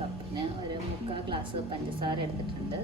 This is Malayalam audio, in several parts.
കപ്പിന് ഒരു 3/4 ഗ്ലാസ് പഞ്ചസാര എടുത്തിട്ടുണ്ട്.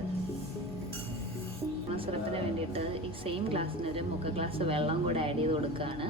സിറപ്പിന് വേണ്ടിയിട്ട് ഈ സെയിം ഗ്ലാസ്സിന് ഒരു 3/4 ഗ്ലാസ് വെള്ളം കൂടെ ആഡ് ചെയ്ത് കൊടുക്കുകയാണ്.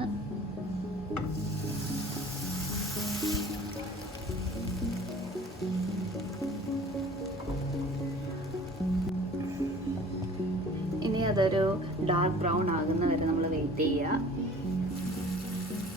ഇനി അതൊരു ഡാർക്ക് ബ്രൗൺ ആകുന്ന വരെ നമ്മൾ വെയിറ്റ് ചെയ്യുക.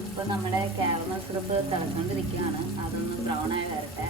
ഇപ്പോൾ നമ്മുടെ കാരമൽ സിറപ്പ് തിളച്ചുകൊണ്ടിരിക്കുകയാണ്. അതൊന്ന് ബ്രൗൺ ആയി വരട്ടെ.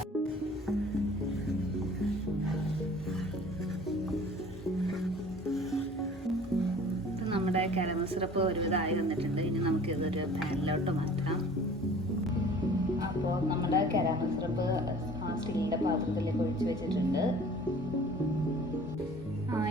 നമ്മുടെ കാരമൽ സിറപ്പ് ഒരുവിധമായി വന്നിട്ടുണ്ട്. ഇനി നമുക്കിതൊരു പാനിലോട്ട് മാറ്റാം. അപ്പോൾ നമ്മുടെ കാരമൽ സിറപ്പ് ആ സ്റ്റീലിൻ്റെ പാത്രത്തിലേക്ക് ഒഴിച്ച് വെച്ചിട്ടുണ്ട്.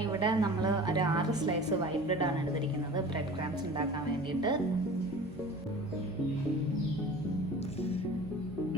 ഇവിടെ നമ്മൾ ഒരു 6 സ്ലൈസ് വൈറ്റ് ബ്രെഡാണ് എടുത്തിരിക്കുന്നത് ബ്രെഡ് ക്രംസ് ഉണ്ടാക്കാൻ വേണ്ടിയിട്ട്.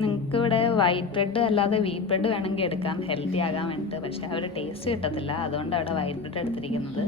നിങ്ങൾക്ക് ഇവിടെ വൈറ്റ് ബ്രെഡ് അല്ലാതെ വീറ്റ് ബ്രെഡ് വേണമെങ്കിൽ എടുക്കാം, ഹെൽത്തി ആകാൻ വേണ്ടിയിട്ട്. പക്ഷേ ആ ഒരു ടേസ്റ്റ് കിട്ടത്തില്ല, അതുകൊണ്ട് അവിടെ വൈറ്റ് ബ്രെഡ് എടുത്തിരിക്കുന്നത്.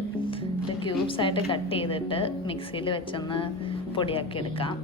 ഇത് ക്യൂബ്സ് ആയിട്ട് കട്ട് ചെയ്തിട്ട് മിക്സിയിൽ വെച്ചൊന്ന് പൊടിയാക്കി എടുക്കാം.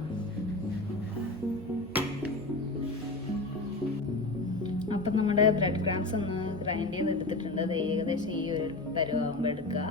അപ്പം നമ്മുടെ ബ്രെഡ് ക്രംസ് ഒന്ന് ഗ്രൈൻഡ് ചെയ്ത് എടുത്തിട്ടുണ്ട്. അത് ഏകദേശം ഈ ഒരു പരുവാകുമ്പോൾ എടുക്കുക.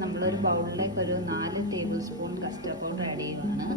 നമ്മളൊരു ബൗളിലേക്ക് ഒരു 4 table spoon custard powder add ചെയ്യുകയാണ്.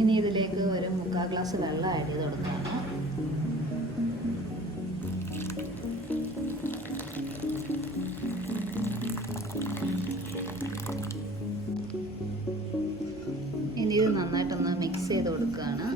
ഇനി ഇതിലേക്ക് ഒരു 3/4 ഗ്ലാസ് വെള്ളം ആഡ് ചെയ്ത് കൊടുക്കുകയാണ്. ഇനി ഇത് നന്നായിട്ടൊന്ന് മിക്സ് ചെയ്ത് കൊടുക്കുകയാണ്.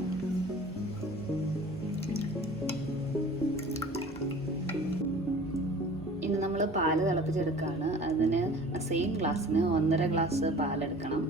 ഇനി നമ്മൾ പാല് തിളപ്പിച്ചെടുക്കുകയാണ്. അതിന് സെയിം ഗ്ലാസ്സിന് 1.5 ഗ്ലാസ് പാലെടുക്കണം.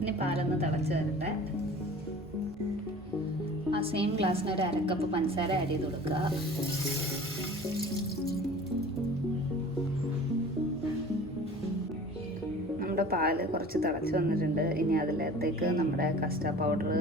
ഇനി പാലൊന്ന് തിളച്ച് വരട്ടെ. ആ സെയിം ഗ്ലാസ്സിന് ഒരു 1/2 കപ്പ് പഞ്ചസാര ആഡ് ചെയ്ത് കൊടുക്കുക. നമ്മുടെ പാല് കുറച്ച് തിളച്ച് വന്നിട്ടുണ്ട്. ഇനി അതിലേക്ക് നമ്മുടെ കസ്റ്റർഡ് പൗഡർ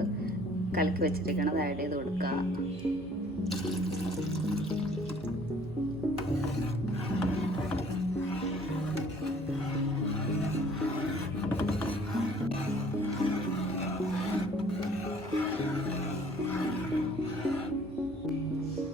കലക്കി വെച്ചിരിക്കണത് ആഡ് ചെയ്ത് കൊടുക്കുക.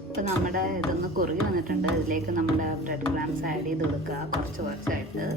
ഇപ്പം നമ്മുടെ ഇതൊന്ന് കുറുകി വന്നിട്ടുണ്ട്. ഇതിലേക്ക് നമ്മുടെ ബ്രെഡ് ക്രംസ് ആഡ് ചെയ്ത് കൊടുക്കുക കുറച്ച് കുറച്ചായിട്ട്.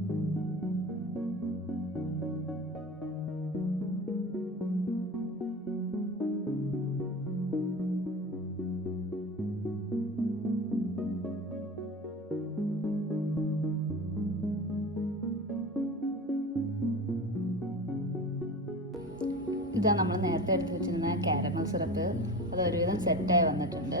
ഇതാ നമ്മൾ നേരത്തെ എടുത്ത് വെച്ചിരുന്ന കാരമൽ സിറപ്പ്. അത് ഒരുവിധം സെറ്റായി വന്നിട്ടുണ്ട്.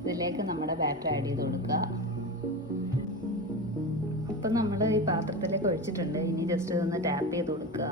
ഇതിലേക്ക് നമ്മുടെ ബാറ്റർ ആഡ് ചെയ്ത് കൊടുക്കുക. ഇപ്പം നമ്മൾ ഈ പാത്രത്തിലേക്ക് ഒഴിച്ചിട്ടുണ്ട്. ഇനി ജസ്റ്റ് ഇതൊന്ന് ടാപ്പ് ചെയ്ത് കൊടുക്കുക.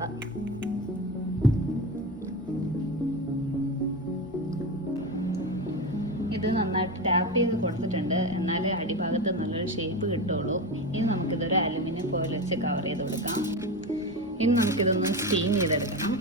ഇത് നന്നായിട്ട് ടാപ്പ് ചെയ്ത് കൊടുത്തിട്ടുണ്ട്. എന്നാലേ അടിഭാഗത്ത് നല്ലൊരു ഷേപ്പ് കിട്ടുള്ളൂ. ഇനി നമുക്കിതൊരു അലുമിനിയം ഫോയിൽ വെച്ച് കവർ ചെയ്ത് കൊടുക്കാം. ഇനി നമുക്കിതൊന്ന് സ്റ്റീം ചെയ്തെടുക്കണം.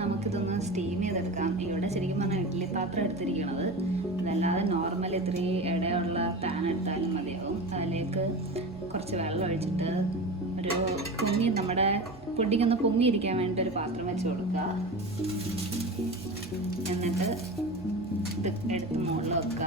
നമുക്കിതൊന്ന് സ്റ്റീം ചെയ്തെടുക്കാം. ഇവിടെ ശരിക്കും പറഞ്ഞാൽ ഇഡ്ഡലി പാത്രം എടുത്തിരിക്കണത്. അതല്ലാതെ നോർമൽ ഇത്രയും ഇടയുള്ള പാൻ എടുത്താലും മതിയാവും. അതിലേക്ക് കുറച്ച് വെള്ളം ഒഴിച്ചിട്ട് ഒരു നമ്മുടെ പുഡിങ്ങൊന്ന് പൊങ്ങിയിരിക്കാൻ വേണ്ടി ഒരു പാത്രം വെച്ച് കൊടുക്കുക. എന്നിട്ട് ഇത് എടുത്ത് മുകളിൽ വെക്കുക.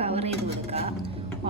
കവർ ചെയ്ത് കൊടുക്കുക.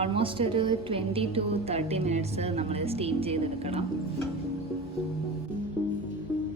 ഓൾമോസ്റ്റ് ഒരു 20 to 30 മിനിറ്റ്സ് നമ്മൾ സ്റ്റീം ചെയ്തെടുക്കണം.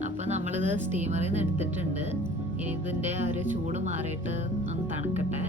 അപ്പോൾ നമ്മളിത് സ്റ്റീമറിൽ നിന്ന് എടുത്തിട്ടുണ്ട്. ഇനി ഇതിൻ്റെ ഒരു ചൂട് മാറിയിട്ട് ഒന്ന് തണുക്കട്ടെ.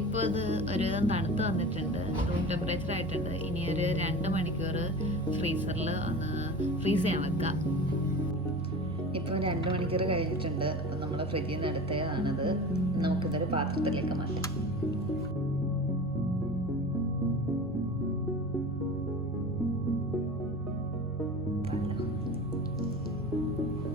ഇപ്പോൾ ഇത് ഒരുവിധം തണുത്ത് വന്നിട്ടുണ്ട്. റൂം ടെമ്പറേച്ചർ ആയിട്ടുണ്ട്. ഇനി ഒരു 2 മണിക്കൂർ ഫ്രീസറിൽ ഒന്ന് ഫ്രീസ് ചെയ്യാൻ വെക്കാം. ഇപ്പോൾ 2 മണിക്കൂർ കഴിഞ്ഞിട്ടുണ്ട്. അപ്പം നമ്മൾ ഫ്രിഡ്ജിൽ നിന്ന് എടുത്തതാണത്. നമുക്കിതൊരു പാത്രത്തിലേക്ക് മാറ്റാം.